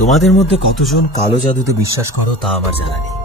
তোমাদের মধ্যে কতজন কালো জাদুতে বিশ্বাস করো তা আমার জানা নেই,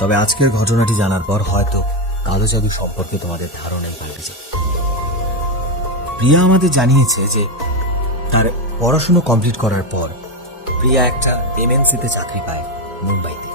তবে আজকের ঘটনাটি জানার পর হয়তো কালো জাদু সম্পর্কে তোমাদের ধারণাই পাল্টে যাবে। প্রিয়া আমাদের জানিয়েছে যে তার পড়াশোনা কমপ্লিট করার পর প্রিয়া একটা এমএনসিতে চাকরি পায় মুম্বাইতে,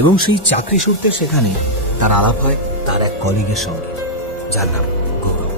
এবং সেই চাকরি সূত্রে সেখানে তার আলাপ হয় তার এক কলিগের সঙ্গে, যার নাম গৌরব।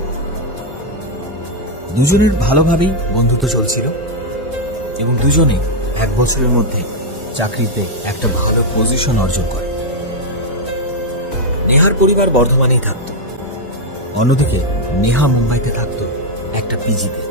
দুজনের ভালোভাবেই বন্ধুত্ব চলছিল এবং দুজনে 1 বছরের মধ্যে চাকরিতে একটা ভালো পজিশন অর্জন করে। নেহার পরিবার বর্ধমানেই থাকত, অন্যদিকে নেহা মুম্বাইতে থাকত একটা পিজিতে।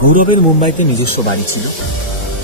গৌরবের মুম্বাইতে নিজস্ব বাড়ি ছিল,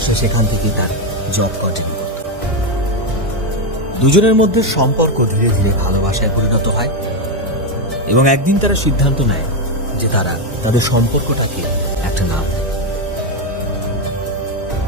সে সেখান থেকেই তার জব কন্টিনিউ করত। দুজনের মধ্যে সম্পর্ক ধীরে ধীরে ভালোবাসায় পরিণত হয় এবং একদিন তারা সিদ্ধান্ত নেয় যে তারা তাদের সম্পর্কটাকে একটা নাম দেয়।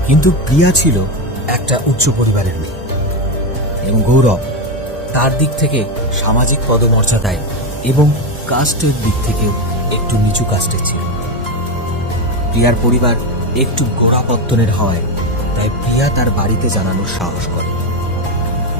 কিন্তু প্রিয়া ছিল একটা উচ্চ পরিবারের মেয়ে এবং গৌরব তার দিক থেকে সামাজিক পদমর্যাদায় এবং কাস্টের দিক থেকেও একটু নিচু কাস্টের ছিল। প্রিয়ার পরিবার একটু গোড়াপত্তনের হয়, তাই প্রিয়া তার বাড়িতে জানানোর সাহস করে।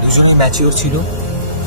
দুজনেই ম্যাচিওর ছিল,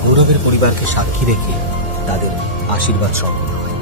গৌরবের পরিবারকে সাক্ষী রেখে তাদের আশীর্বাদ সম্পন্ন হয়।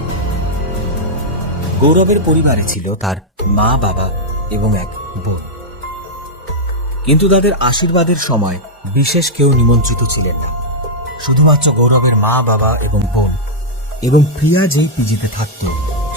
গৌরবের পরিবারে ছিল তার মা, বাবা এবং এক বোন, কিন্তু তাদের আশীর্বাদের সময় বিশেষ কেউ নিমন্ত্রিত ছিলেন না, শুধুমাত্র গৌরবের মা, বাবা এবং বোন। এবং প্রিয়া যেই পিজিতে থাকত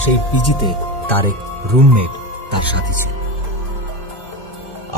সেই পিজিতে তার এক রুমমেট তার সাথে ছিল।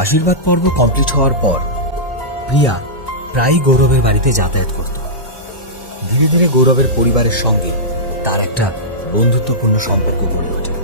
আশীর্বাদ পর্ব কমপ্লিট হওয়ার পর প্রিয়া প্রায়ই গৌরবের বাড়িতে যাতায়াত করত। ধীরে ধীরে গৌরবের পরিবারের সঙ্গে তার একটা বন্ধুত্বপূর্ণ সম্পর্ক গড়ে ওঠে।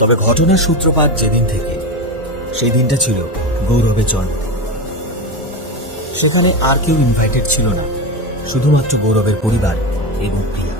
তবে ঘটনার সূত্রপাত যেদিন থেকে, সেই দিনটা ছিল গৌরবের জন্মদিন। সেখানে আর কেউ ইনভাইটেড ছিল না, শুধুমাত্র গৌরবের পরিবার এবং প্রিয়া।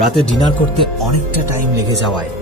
রাতে ডিনার করতে অনেকটা টাইম লেগে যাওয়ায়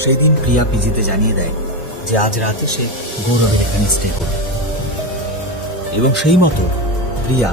সেই দিন প্রিয়া পিজিতে জানিয়ে দেয় যে আজ রাতে সে গৌরবের এখানে স্টে করবে, এবং সেই মতো প্রিয়া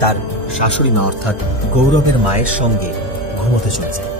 তার শাশুড়ি মা অর্থাৎ গৌরবের মায়ের সঙ্গে ঘুমোতে চলে যায়।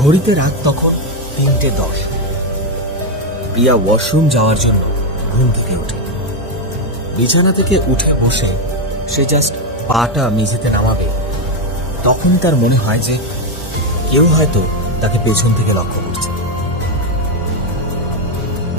ঘড়িতে রাত তখন 3:10। প্রিয়া ওয়াশরুম যাওয়ার জন্য ঘুম থেকে ওঠে। বিছানা থেকে উঠে বসে সে জাস্ট পাটা মেঝেতে নামাবে, তখনই তার মনে হয় যে কেউ হয়তো তাকে পেছন থেকে লক্ষ্য করছে।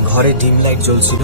ঘরে ডিম লাইট জ্বলছিল।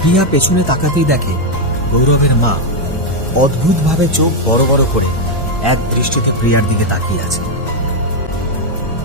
প্রিয়া পেছনে তাকাতেই দেখে গৌরবের মা অদ্ভুতভাবে চোখ বড় বড় করে এক দৃষ্টিতে প্রিয়ার দিকে তাকিয়ে আছে।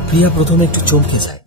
প্রিয়া প্রথমে একটু চমকে যায়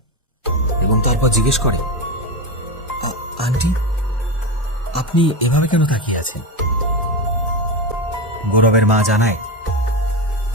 এবং তারপর জিজ্ঞেস করে, আন্টি, আপনি এভাবে কেন তাকিয়ে আছেন? গৌরবের মা জানায়,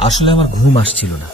আসলে আমার ঘুম আসছিল না,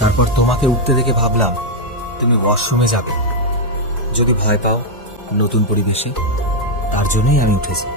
তারপর তোমাকে উঠতে দেখে ভাবলাম তুমি ওয়াশরুমে যাবে, যদি ভয় পাও নতুন পরিবেশে, তার জন্যই আমি উঠেছি।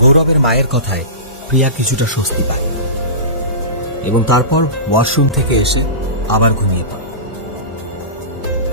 গৌরবের মায়ের কথায় প্রিয়া কিছুটা স্বস্তি পায় এবং তারপর ওয়াশরুম থেকে এসে আবার ঘুমিয়ে পড়ে।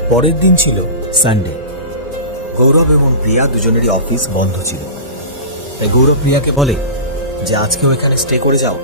পরের দিন ছিল সানডে। গৌরব এবং প্রিয়া দুজনেরই অফিস বন্ধ ছিল, তাই গৌরব প্রিয়াকে বলে যে আজকেও এখানে স্টে করে যাও,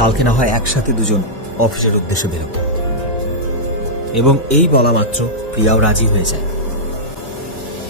কালকে না হয় একসাথে দুজন অফিসের উদ্দেশ্যে বেরোব। এবং এই বলা মাত্র প্রিয়াও রাজি হয়ে যায়।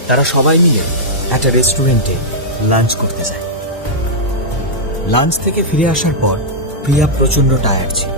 তারা সবাই মিলে একটা রেস্টুরেন্টে লাঞ্চ করতে যায়। লাঞ্চ থেকে ফিরে আসার পর প্রিয়া প্রচন্ড টায়ার্ড ছিল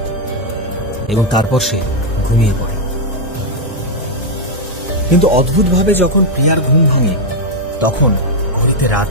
এবং তারপর সে ঘুমিয়ে পড়ে। কিন্তু অদ্ভুতভাবে যখন প্রিয়ার ঘুম ভাঙে তখন ঘড়িতে রাত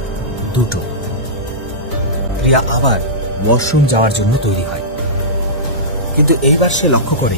2টো। প্রিয়া আবার ওয়াশরুম যাওয়ার জন্য তৈরি হয়, কিন্তু এইবার সে লক্ষ্য করে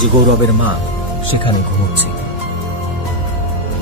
যে গৌরবের মা সেখানে ঘুমোচ্ছে।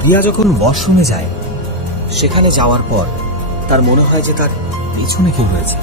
প্রিয়া যখন ওয়াশরুমে যায়, সেখানে যাওয়ার পর তার মনে হয় যে তার পেছনে কেউ রয়েছে,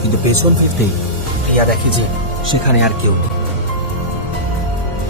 কিন্তু পেছন ফিরতেই প্রিয়া দেখে যে সেখানে আর কেউ নেই।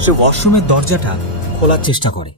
সে ওয়াশরুমের দরজাটা খোলার চেষ্টা করে,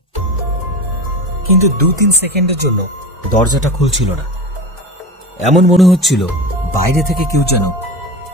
কিন্তু 2-3 সেকেন্ডের জন্য দরজাটা খুলছিল না। এমন মনে হচ্ছিল বাইরে থেকে কেউ যেন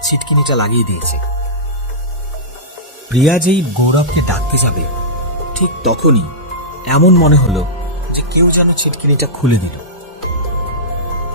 ছিটকিনিটা লাগিয়ে দিয়েছে। প্রিয়া যেই গৌরবকে ডাকতে যাবে, ঠিক তখনই এমন মনে হলো যে কেউ যেন ছিটকিনিটা খুলে দিল।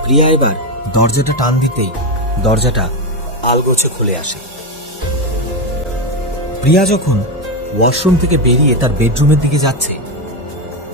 প্রিয়া এবার দরজাটা টান দিতেই দরজাটা আলগোছে খুলে আসে। প্রিয়া যখন ওয়াশরুম থেকে বেরিয়ে তার বেডরুমের দিকে যাচ্ছে,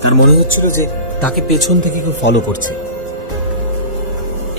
তার মনে হচ্ছিল যে তাকে পেছন থেকে কেউ ফলো করছে।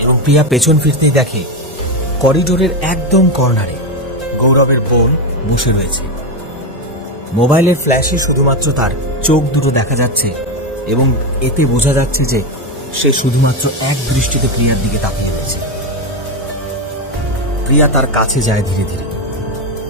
এবং প্রিয়া পেছন ফিরতেই দেখে করিডোরের একদম কর্নারে গৌরবের বোন বসে রয়েছে। মোবাইলের ফ্ল্যাশে শুধুমাত্র তার চোখ দুটো দেখা যাচ্ছে এবং এতে বোঝা যাচ্ছে যে সে শুধুমাত্র এক দৃষ্টিতে প্রিয়ার দিকে তাকিয়ে রয়েছে। প্রিয়া তার কাছে যায় ধীরে ধীরে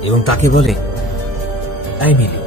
এবং তাকে বলে, এই মিলি,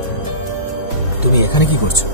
তুমি এখানে কি করছো?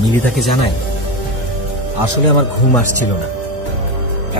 মিলি তাকে জানায়, আসলে আমার ঘুম আসছিল না,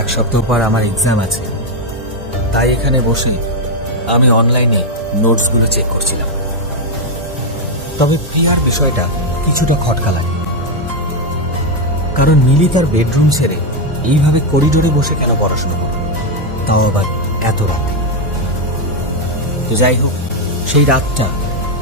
1 সপ্তাহ পর আমার এক্সাম আছে, তাই এখানে বসে আমি অনলাইনে নোটসগুলো চেক করছিলাম। তবে প্রিয়ার বিষয়টা কিছুটা খটকা লাগে, কারণ মিলি তার বেডরুম ছেড়ে এইভাবে করিডোরে বসে কেন পড়াশোনা করবে, তাও আবার এত রাতে। তো যাই হোক, সেই রাতটা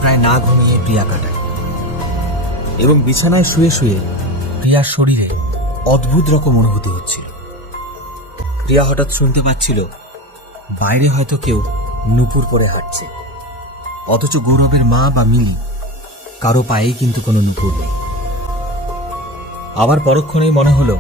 প্রায় না ঘুমিয়ে প্রিয়া কাটায় এবং বিছানায় শুয়ে শুয়ে প্রিয়ার শরীরে অদ্ভুত রকম অনুভূতি হচ্ছিল। প্রিয়া হঠাৎ শুনতে পাচ্ছিল বাইরে হয়তো কেউ নুপুর পরে হাঁটছে, অথচ গৌরবের মা বা মিলি কারো পায়েই কিন্তু কোনো নুপুর নেই। আবার পরক্ষণেই মনে হলো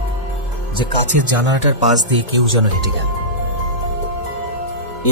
যে কাছের জানালাটার পাশ দিয়ে কেউ যেন হেঁটে গেল।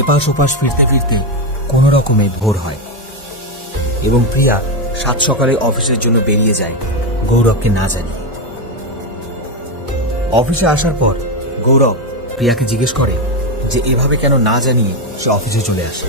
এপাশ ওপাশ ফিরতে ফিরতে কোনো রকমে ভোর হয় এবং প্রিয়া 7 সকালে অফিসের জন্য বেরিয়ে যায় গৌরবকে না জানিয়ে। অফিসে আসার পর গৌরব প্রিয়াকে জিজ্ঞেস করে যে এভাবে কেন না জানিয়ে সে অফিসে চলে আসে।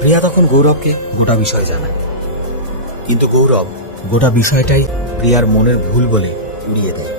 প্রিয়া তখন গৌরবকে গোটা বিষয় জানায়, কিন্তু গৌরব গোটা বিষয়টাই প্রিয়ার মনের ভুল বলে উড়িয়ে দেয়।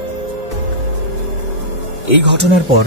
এই ঘটনার পর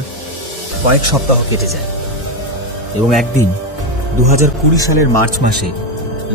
কয়েক সপ্তাহ কেটে যায় এবং একদিন 2020 সালের মার্চ মাসে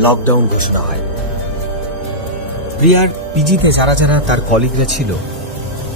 লকডাউন ঘোষণা হয়। প্রিয়ার পিজিতে যারা যারা তার কলিগরা ছিল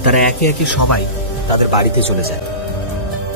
তারা একে একে সবাই তাদের বাড়িতে চলে যায়,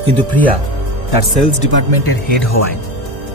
কিন্তু প্রিয়া তার সেলস ডিপার্টমেন্টের হেড হওয়ায়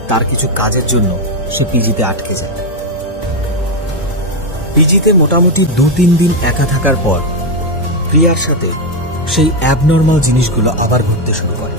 তার কিছু কাজের জন্য সে পিজিতে আটকে যায়। পিজিতে মোটামুটি 2-3 দিন একা থাকার পর প্রিয়ার সাথে সেই অ্যাবনর্মাল জিনিসগুলো আবার ঘটতে শুরু করে।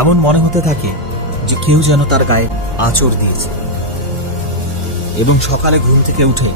এমন মনে হতে থাকে যে কেউ যেন তার গায়ে আঁচড় দিয়েছে এবং সকালে ঘুম থেকে উঠে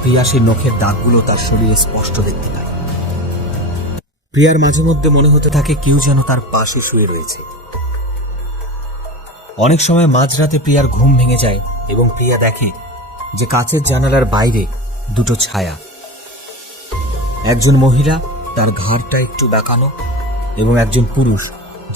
প্রিয়া সেই নখের দাগগুলো তার শরীরে স্পষ্ট দেখতে পায়। প্রিয়ার মাঝে মধ্যে মনে হতে থাকে কেউ যেন তার পাশে শুয়ে রয়েছে। অনেক সময় মাঝরাতে প্রিয়ার ঘুম ভেঙে যায় এবং প্রিয়া দেখে যে কাচের জানালার বাইরে দুটো ছায়া, একজন মহিলা তার ঘাড়টা একটু বাঁকানো এবং একজন পুরুষ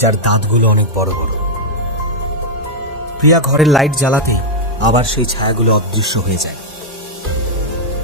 যার দাঁতগুলো অনেক বড় বড়। প্রিয়া ঘরের লাইট জ্বালাতেই আবার সেই ছায়াগুলো অদৃশ্য হয়ে যায়।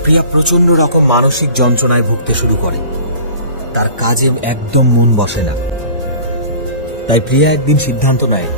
প্রিয়া প্রচন্ড রকম মানসিক যন্ত্রণায় ভুগতে শুরু করে, তার কাজে একদম মন বসে না। তাই প্রিয়া একদিন সিদ্ধান্ত নেয়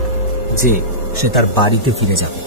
যে সে তার বাড়িতে ফিরে যাবে,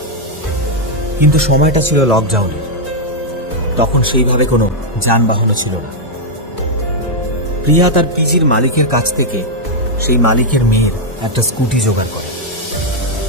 কিন্তু সময়টা ছিল লকডাউনের, তখন সেইভাবে কোনো যানবাহনও ছিল না। প্রিয়া তার পিজির মালিকের কাছ থেকে সেই মালিকের মেয়ের একটা স্কুটি জোগাড় করে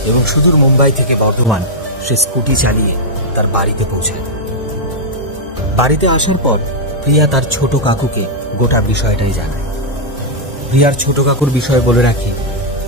এবং সুদূর মুম্বাই থেকে বর্ধমান সে স্কুটি চালিয়ে তার বাড়িতে পৌঁছায়। বাড়িতে আসার পর প্রিয়া তার ছোট কাকুকে গোটা বিষয়টাই জানায়। প্রিয়ার ছোট কাকুর বিষয়ে বলে রাখি,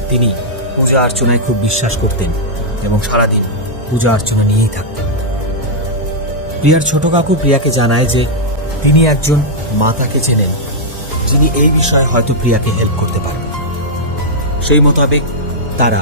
তিনি পূজা অর্চনায় খুব বিশ্বাস করতেন এবং সারাদিন পূজা অর্চনা নিয়েই থাকতেন। প্রিয়ার ছোট কাকু প্রিয়াকে জানায় যে তিনি একজন মাতাকে চেনেন যিনি এই বিষয়ে হয়তো প্রিয়াকে হেল্প করতে পারবেন। সেই মোতাবেক তারা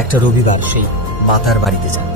একটা রবিবার সেই মাতার বাড়িতে যান।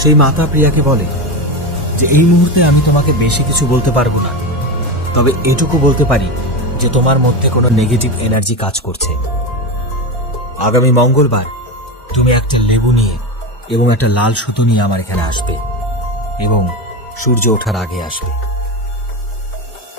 সেই মাতা প্রিয়াকে বলে যে এই মুহূর্তে আমি তোমাকে বেশি কিছু বলতে পারবো না, তবে এটুকু বলতে পারি যে তোমার মধ্যে কোনো নেগেটিভ এনার্জি কাজ করছে। আগামী মঙ্গলবার তুমি একটা লেবু নিয়ে এবং একটা লাল সুতো নিয়ে আমার এখানে আসবে এবং সূর্য ওঠার আগে আসবে।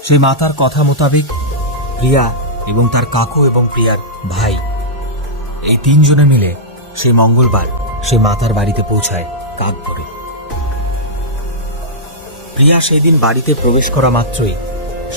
সেই মাতার কথা মোতাবেক প্রিয়া এবং তার কাকু এবং প্রিয়ার ভাই এই 3 জনে মিলে সেই মঙ্গলবার সেই মাতার বাড়িতে পৌঁছায় কাক ভরে। প্রিয়া সেই দিন বাড়িতে প্রবেশ করা মাত্রই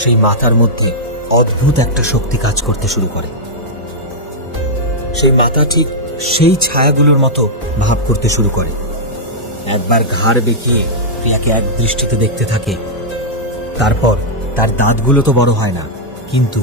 সেই মাতার মধ্যে অদ্ভুত একটা শক্তি কাজ করতে শুরু করে। সেই মাতা ঠিক সেই ছায়াগুলোর মতো ভাব করতে শুরু করে। একবার ঘাড় বেঁকিয়ে প্রিয়াকে এক দৃষ্টিতে দেখতে থাকে, তারপর তার দাঁতগুলো তো বড় হয় না, কিন্তু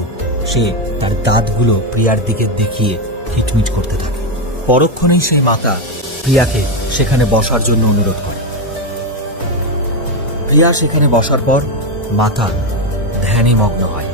সে তার দাঁতগুলো প্রিয়ার দিকে দেখিয়ে হিটমিট করতে থাকে। পরক্ষণেই সেই মাতা প্রিয়াকে সেখানে বসার জন্য অনুরোধ করে। প্রিয়া সেখানে বসার পর মাতা ধ্যানে মগ্ন হয়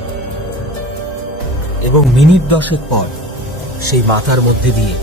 এবং মিনিট 10 পর সেই মাথার মধ্যে দিয়ে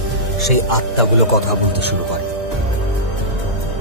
সেই আত্মাগুলো কথা বলতে শুরু করে,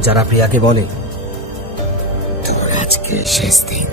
যারা প্রিয়াকে বলে, তোর আজকে শেষ দিন,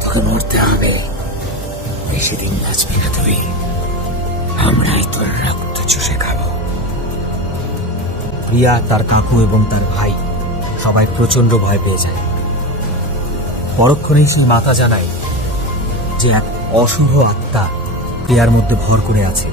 তোকে মরতে হবে, বেশি দিন বাঁচবি না তুই, আমরাই তোর রক্ত চুষে খাবো। প্রিয়া, তার কাকু এবং তার ভাই সবাই প্রচন্ড ভয় পেয়ে যায়। পরক্ষণেই সেই মাতা জানায় যে এক অশুভ আত্মা প্রিয়ার মধ্যে ভর করে আছে।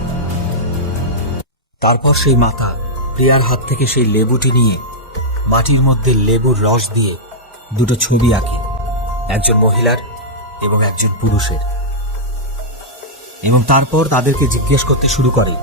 তারপর সেই মাতা প্রিয়ার হাত থেকে সেই লেবুটি নিয়ে মাটির মধ্যে লেবুর রস দিয়ে দুটো ছবি আঁকে, একজন মহিলার এবং একজন পুরুষের, এবং তারপর তাদেরকে জিজ্ঞেস করতে শুরু করে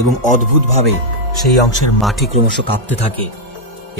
এবং অদ্ভুতভাবে সেই অংশের মাটি ক্রমশ কাঁপতে থাকে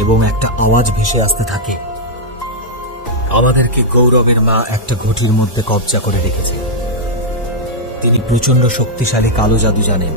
এবং একটা আওয়াজ ভেসে আসতে থাকে, আমাদেরকে গৌরবের মা একটা ঘটির মধ্যে কবজা করে রেখেছে। তিনি প্রচন্ড শক্তিশালী কালো জাদু জানেন।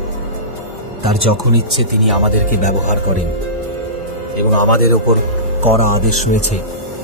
তার যখন ইচ্ছে তিনি আমাদেরকে ব্যবহার করেন এবং আমাদের ওপর কড়া আদেশ রয়েছে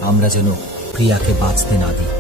আমরা যেন প্রিয়াকে বাঁচতে না দিই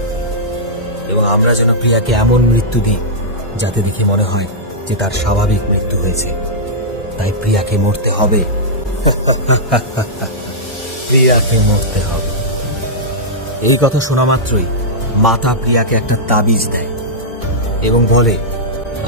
এবং আমরা যেন প্রিয়াকে এমন মৃত্যু দিই যাতে দেখে মনে হয় যে তার স্বাভাবিক মৃত্যু হয়েছে। তাই প্রিয়াকে মরতে হবে। প্রিয়াকে মরতে হবে। এই কথা শোনা মাত্রই মাতা প্রিয়াকে একটা তাবিজ দেয় এবং বলে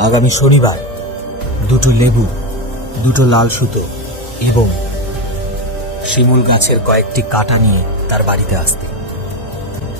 আগামী শনিবার দুটো লেবু, দুটো লাল সুতো এবং শিমুল গাছের কয়েকটি কাঁটা নিয়ে তার বাড়িতে আসতে।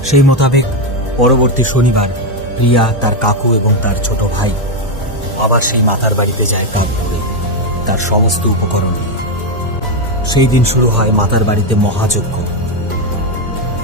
সেই মোতাবেক পরবর্তী শনিবার প্রিয়া, তার কাকু এবং তার ছোট ভাই আবার সেই মাতার বাড়িতে যায় কাজ করে তার সমস্ত উপকরণ নিয়ে। সেই দিন শুরু হয় মাতার বাড়িতে মহাযজ্ঞ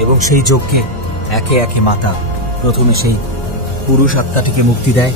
এবং সেই যজ্ঞে একে একে মাতা প্রথমে সেই পুরুষ আত্মাটিকে মুক্তি দেয়,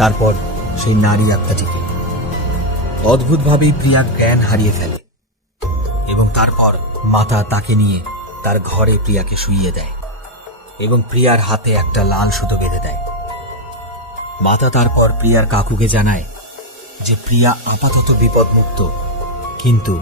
তারপর সেই নারী আত্মাটিকে। অদ্ভুতভাবেই প্রিয়ার জ্ঞান হারিয়ে ফেলে এবং তারপর মাতা তাকে নিয়ে তার ঘরে প্রিয়াকে শুইয়ে দেয় এবং প্রিয়ার হাতে একটা লাল সুতো বেঁধে দেয়। মাতা তারপর প্রিয়ার কাকুকে জানায় যে প্রিয়া আপাতত বিপদমুক্ত, কিন্তু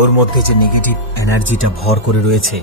ওর মধ্যে যে নেগেটিভ এনার্জিটা ভর করে রয়েছে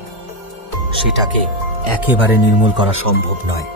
সেটাকে একেবারে নির্মূল করা সম্ভব নয়,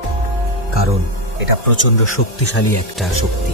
কারণ এটা প্রচন্ড শক্তিশালী একটা শক্তি।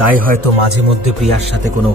তাই হয়তো মাঝে মধ্যে প্রিয়ার সাথে কোনো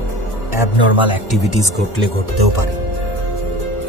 অ্যাবনর্মাল অ্যাক্টিভিটিস ঘটতেও পারে।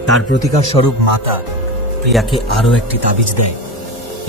তার প্রতিকার স্বরূপ মাতা প্রিয়াকে আরো একটি তাবিজ দেয়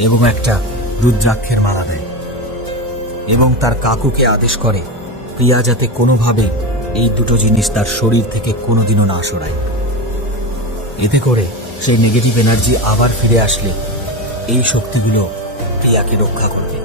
এবং একটা রুদ্রাক্ষের মালা দেয় এবং তার কাকুকে আদেশ করে প্রিয়া যাতে কোনোভাবে এই দুটো জিনিস তার শরীর থেকে কোনোদিনও না সরায়। এতে করে সেই নেগেটিভ এনার্জি আবার ফিরে আসলে এই শক্তিগুলো প্রিয়াকে রক্ষা করবে,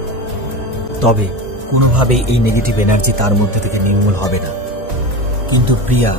তবে কোনোভাবেই এই নেগেটিভ এনার্জি তার মধ্যে থেকে নির্মূল হবে না, কিন্তু প্রিয়া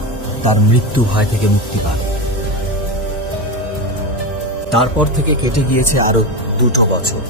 তার মৃত্যু ভয় থেকে মুক্তি পাবে। তারপর থেকে কেটে গিয়েছে আরো 2 বছর।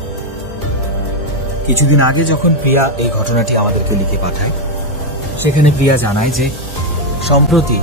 কিছুদিন আগে যখন প্রিয়া এই ঘটনাটি আমাদেরকে লিখে পাঠায়, সেখানে প্রিয়া জানায় যে সম্প্রতি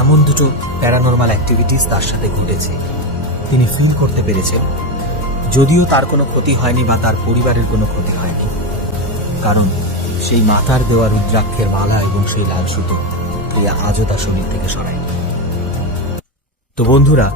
এমন 2 প্যারানর্মাল অ্যাক্টিভিটিস তার সাথে ঘটেছে। তিনি ফিল করতে পেরেছেন, যদিও তার কোনো ক্ষতি হয়নি বা তার পরিবারের কোনো ক্ষতি হয়নি, কারণ সেই মাতার দেওয়া রুদ্রাক্ষের মালা এবং সেই লাল সুতো প্রিয়া আজও তার শরীর থেকে সরায়নি। তো বন্ধুরা,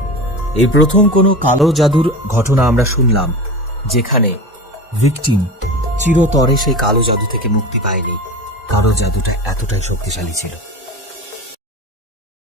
এই প্রথম কোনো কালো জাদুর ঘটনা আমরা শুনলাম যেখানে ভিকটিম চিরতরে সেই কালো জাদু থেকে মুক্তি পায়নি, কালো জাদুটা এতটাই শক্তিশালী ছিল।